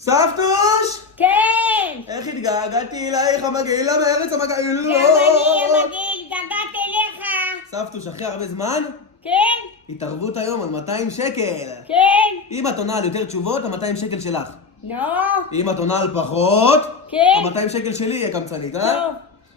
סבתוש! כן! איך התגעגעתי אלייך, המגעילה מארץ המגעילות. גם אני, המגעיל, התגעגעתי אליך. סבתוש, אחרי הרבה זמן, כן? התערבות היום על 200 שקל. כן? אם את עונה על יותר תשובות, ה-200 שקל שלך. נו? אם את עונה על פחות, כן? ה-200 שקל שלי יהיה קמצנית, אה? טוב.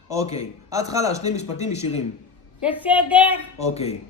אוקיי. את צריכה להשלים משפטים ישירים. בסדר? אוקיי.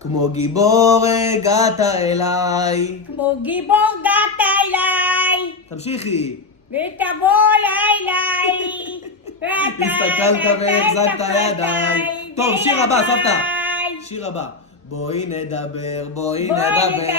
כמו גיבור הגעת אליי. כמו גיבור געת אליי, תמשיכי. ותבוא אליי, ואתה הסתכלת והחזקת ידיי. טוב, שיר הבא, סבתא. שיר הבא. בואי נדבר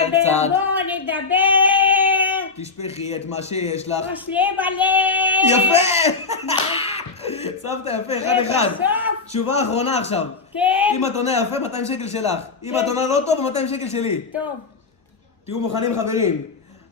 קצת. בוא נדבר, תשפכי את מה שיש לך. משלה בלב. יפה! סבתא, יפה, אחד. ובסוף, תשובה אחרונה עכשיו. כן? אם את עונה יפה, 200 שקל שלך. אם את עונה לא טוב, 200 שקל שלי. טוב. תהיו מוכנים, חברים.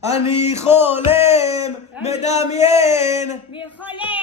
אני חולם, מדמיין. מי חולם?